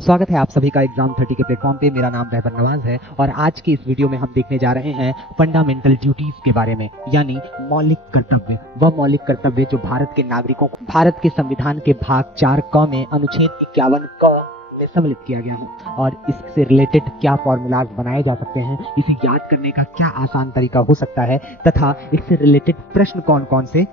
स्वागत है आप सभी का एग्जाम 30 के प्लेटफॉर्म पे। मेरा नाम रहबर नवाज है और आज की इस वीडियो में हम देखने जा रहे हैं फंडामेंटल ड्यूटीज के बारे में, यानी मौलिक कर्तव्य। वह मौलिक कर्तव्य जो भारत के नागरिकों को भारत के संविधान के भाग 4 क में अनुच्छेद 51 क में सम्मिलित किया गया है। और इससे रिलेटेड क्या फॉर्मूलाज बनाए जा सकते हैं, इसे याद करने का क्या आसान तरीका हो सकता है, तथा इससे रिलेटेड प्रश्न कौन कौन से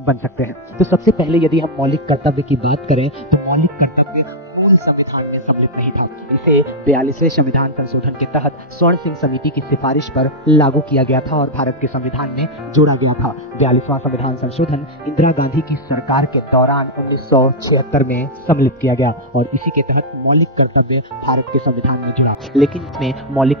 बन सकते हैं। तो सबसे पहले यदि हम मौलिक कर्तव्य की बात करें तो मौलिक कर्तव्य मूल संविधान में सम्मिलित नहीं था। इसे 42वें संविधान संशोधन के तहत स्वर्ण सिंह समिति की सिफारिश पर लागू किया गया था और भारत के संविधान में जोड़ा गया था। 42वां संविधान संशोधन इंदिरा गांधी की सरकार के दौरान 1976 में सम्मिलित किया गया और इसी के तहत मौलिक कर्तव्य भारत के संविधान में जुड़ा। लेकिन इसमें मौलिक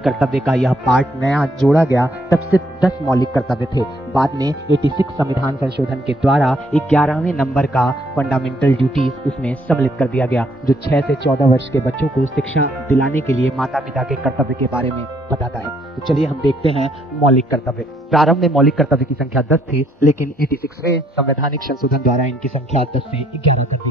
कर्तव्य का यह पार्ट नया जोड़ा गया, तब से 10 मौलिक कर्तव्य थे। बाद में 86 संविधान संशोधन के द्वारा 11वें नंबर का फंडामेंटल ड्यूटीज इसमें सम्मिलित कर दिया गया, जो 6 से 14 वर्ष के बच्चों को शिक्षा दिलाने के लिए माता पिता के कर्तव्य के बारे में बताता है। तो चलिए हम देखते हैं मौलिक कर्तव्य। प्रारंभ में मौलिक कर्तव्य की संख्या 10 थी, लेकिन 86वें संवैधानिक संशोधन द्वारा इनकी संख्या 10 से 11 कर दी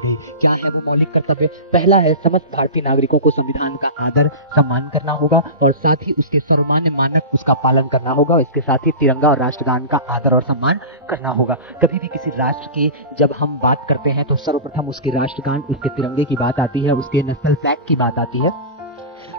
गई। क्या है वो मौलिक कर्तव्य? पहला है, समस्त भारतीय नागरिकों को संविधान का आदर सम्मान करना होगा और साथ ही उसके सर्वमान्य मानक उसका पालन करना होगा। इसके साथ ही तिरंगा और राष्ट्रगान का आदर और सम्मान करना होगा। कभी भी किसी राष्ट्र की जब हम बात करते हैं तो सर्वप्रथम उसके राष्ट्रगान, उसके तिरंगे की बात आती है, उसके नेशनल फ्लैग की बात आती है।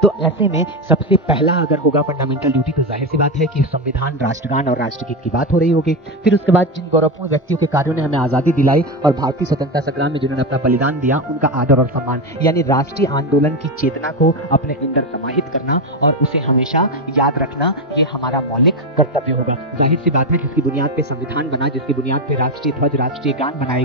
तो ऐसे में सबसे पहला अगर होगा फंडामेंटल ड्यूटी, तो जाहिर सी बात है कि संविधान, राष्ट्रगान और राष्ट्रगीत की बात हो रही होगी। फिर उसके बाद जिन गौरवपूर्ण व्यक्तियों के कार्यों ने हमें आजादी दिलाई और भारतीय स्वतंत्रता संग्राम में जिन्होंने अपना बलिदान दिया, उनका आदर और सम्मान, यानी राष्ट्रीय आंदोलन की चेतना को अपने अंदर समाहित करना और उसे हमेशा याद रखना, ये हमारा मौलिक कर्तव्य होगा। जाहिर सी बात है, जिसकी बुनियाद पे संविधान बना, जिसकी बुनियाद पे राष्ट्रीय ध्वज, राष्ट्रीय गान बनाए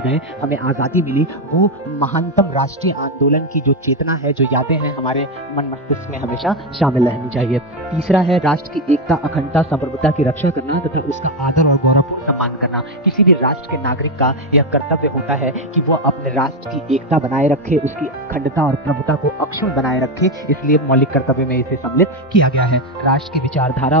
गए, हमें आजादी मिली, वो महानतम राष्ट्रीय आंदोलन की जो चेतना है, जो यादें हैं, हमारे मन मस्तिष्क में हमेशा शामिल रहनी चाहिए। तीसरा है राष्ट्र की एकता, अखंडता, संप्रभुता की रक्षा करना तथा उसका आदर और गौरवपूर्ण सम्मान करना। किसी भी राष्ट्र के नागरिक का यह कर्तव्य होता है कि वो अपने राष्ट्र की एकता बनाए रखे, उसकी अखंडता और प्रभुता को अक्षुण्ण बनाए रखे। इसलिए मौलिक कर्तव्य में इसे सम्मिलित किया गया है। राष्ट्र की विचारधारा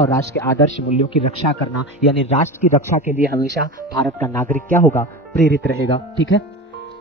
और राष्ट्र के आदर्श मूल्यों की रक्षा करना, यानी राष्ट्र की रक्षा के लिए हमेशा भारत का नागरिक क्या होगा? प्रेरित रहेगा। ठीक है।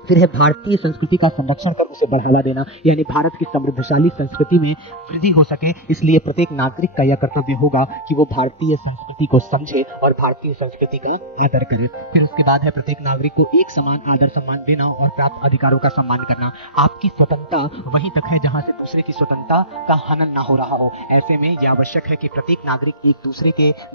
फिर है भारतीय संस्कृति का संरक्षण कर उसे बढ़ावा देना, यानी भारत की समृद्धशाली संस्कृति में वृद्धि हो सके, इसलिए प्रत्येक नागरिक का यह कर्तव्य होगा कि वो भारतीय संस्कृति को समझे और भारतीय संस्कृति का आदर करे। फिर उसके बाद है प्रत्येक नागरिक को एक समान आदर सम्मान देना और प्राप्त अधिकारों का सम्मान करना। आपकी स्वतंत्रता वहीं तक है जहां से दूसरे की स्वतंत्रता का हनन ना हो रहा हो। ऐसे में यह आवश्यक है कि प्रत्येक नागरिक एक दूसरे के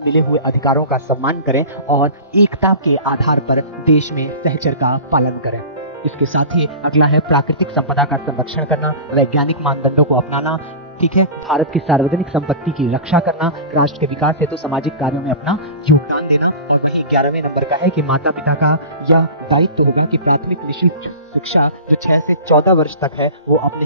मिले हुए अधिकारों का सम्मान करें और एकता के आधार पर देश में सहचर का पालन करें। इसके साथ ही अगला है प्राकृतिक संपदा का संरक्षण करना, वैज्ञानिक मानदंडों को अपनाना। ठीक है। भारत की सार्वजनिक संपत्ति की रक्षा करना, राष्ट्र के विकास हेतु सामाजिक कार्यों में अपना योगदान देना। और वहीं 11वें नंबर का है कि माता पिता का यह दायित्व होगा कि प्राथमिक निःशुल्क शिक्षा जो 6 से 14 वर्ष तक है, वो अपने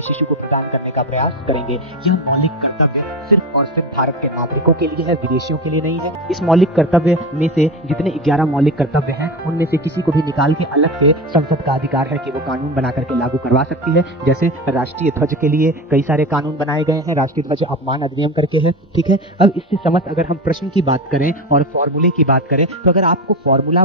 शिशु को प्रदान करने का प्रयास करेंगे। यह मौलिक कर्तव्य सिर्फ और सिर्फ भारत के नागरिकों के लिए है, विदेशियों के लिए नहीं है। इस मौलिक कर्तव्य में से जितने 11 मौलिक कर्तव्य हैं, उनमें से किसी को भी निकाल के अलग से संसद का अधिकार है कि वो कानून बना करके लागू करवा सकती है। जैसे राष्ट्रीय ध्वज के लिए कई सारे कानून बनाए गए हैं, राष्ट्रीय ध्वज अपमान अधिनियम करके है। ठीक है। अब इससे समझ अगर हम प्रश्न की बात करें और फॉर्मूले की बात करें, तो अगर आपको फॉर्मूला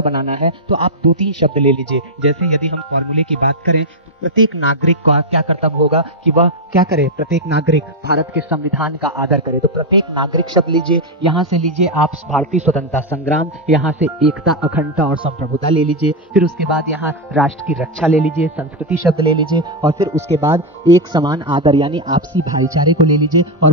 बनाना है तो आप 2-3 शब्द ले लीजिए। जैसे यदि हम फॉर्मूले की बात करें तो प्रत्येक नागरिक का क्या कर्तव्य होगा कि वह क्या करे? प्रत्येक नागरिक भारत के संविधान का आदर करे। तो प्रत्येक नागरिक शब्द लीजिए, यहाँ से लीजिए आप भारतीय स्वतंत्रता संग्राम, यहाँ से एकता, अखंडता और संप्रभुता ले लीजिए। फिर उसके बाद यहाँ राष्ट्र की रक्षा ले लीजिए, संस्कृति शब्द ले लीजिए और फिर उसके बाद एक समान आदर यानी आपसी भाईचारे को ले लीजिए और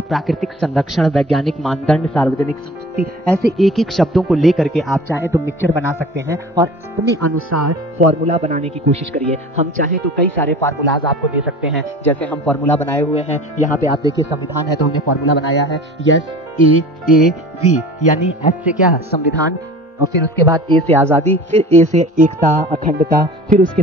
प्राकृतिक संरक्षण, वैज्ञानिक मानदंड, सार्वजनिक संपत्ति, ऐसे एक-एक शब्दों को लेकर के आप चाहे तो मिक्सचर बना सकते हैं और अपने अनुसार फॉर्मूला बनाने की कोशिश करिए। हम चाहे तो कई सारे फार्मूलाज आपको दे सकते हैं, जैसे हम फॉर्मूला बनाए हुए हैं। यहाँ पे आप देखिए संविधान है तो हमने फॉर्मूला बनाया है SAAV, यानी S से क्या? संविधान, और फिर उसके बाद A से आजादी, फिर A से एकता, अखंडता, फिर उसके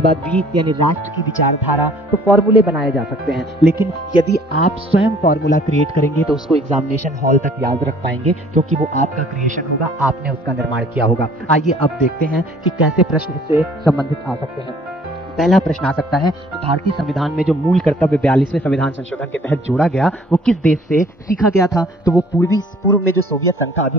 बाद V यानी राष्ट्र की विचारधारा। तो फॉर्मूले बनाए जा सकते हैं, लेकिन यदि आप स्वयं फॉर्मूला क्रिएट करेंगे तो उसको एग्जामिनेशन हॉल तक याद रख पाएंगे, क्योंकि वो आपका क्रिएशन होगा, आपने उसका निर्माण किया होगा। आइए अब देखते हैं कि कैसे प्रश्न इससे संबंधित आ सकते हैं। पहला प्रश्न आ सकता है, भारतीय संविधान में जो मूल कर्तव्य 42वें संविधान संशोधन के तहत जोड़ा गया वो किस देश से सीखा गया था? तो वो पूर्व में जो सोवियत संघ था, अभी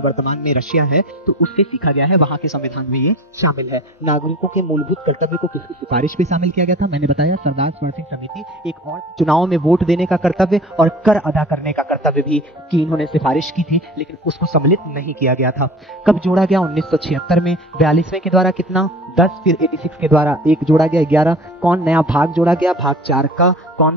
वर्तमान में रशिया है, तो उससे सीखा गया है, वहां के संविधान में ये शामिल है। नागरिकों के मूलभूत कर्तव्य को किसकी सिफारिश पे शामिल किया गया था? मैंने बताया सरदार स्वर्ण सिंह समिति। एक और चुनाव में वोट देने का कर्तव्य और कर अदा करने का कर्तव्य भी की इन्होंने सिफारिश की थी, लेकिन उसको सम्मिलित नहीं किया गया था। कब जोड़ा गया? 1976 में। 42वें के द्वारा कितना? 10, फिर 86 के द्वारा 1 जोड़ा गया, 11। कौन नया भाग जोड़ा गया? भाग 4 का। कौन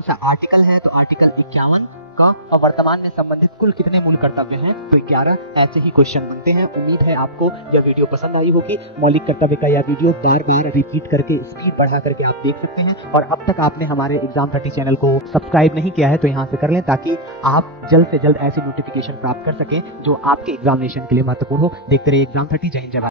सा आर्टिकल है? तो आर्टिकल 51 का। और वर्तमान में संबंधित कुल कितने मूल कर्तव्य हैं? तो 11। ऐसे ही क्वेश्चन बनते हैं। उम्मीद है आपको यह वीडियो पसंद आई होगी। मौलिक कर्तव्य का यह वीडियो बार बार रिपीट करके, स्पीड बढ़ा करके आप देख सकते हैं। और अब तक आपने हमारे एग्जाम 30 चैनल को सब्सक्राइब नहीं किया है तो यहाँ से कर लें, ताकि आप जल्द से जल्द ऐसी नोटिफिकेशन प्राप्त कर सकें जो आपके एग्जामिनेशन के लिए महत्वपूर्ण हो। देखते रहिए एग्जाम 30। जय हिंद, जय भारत।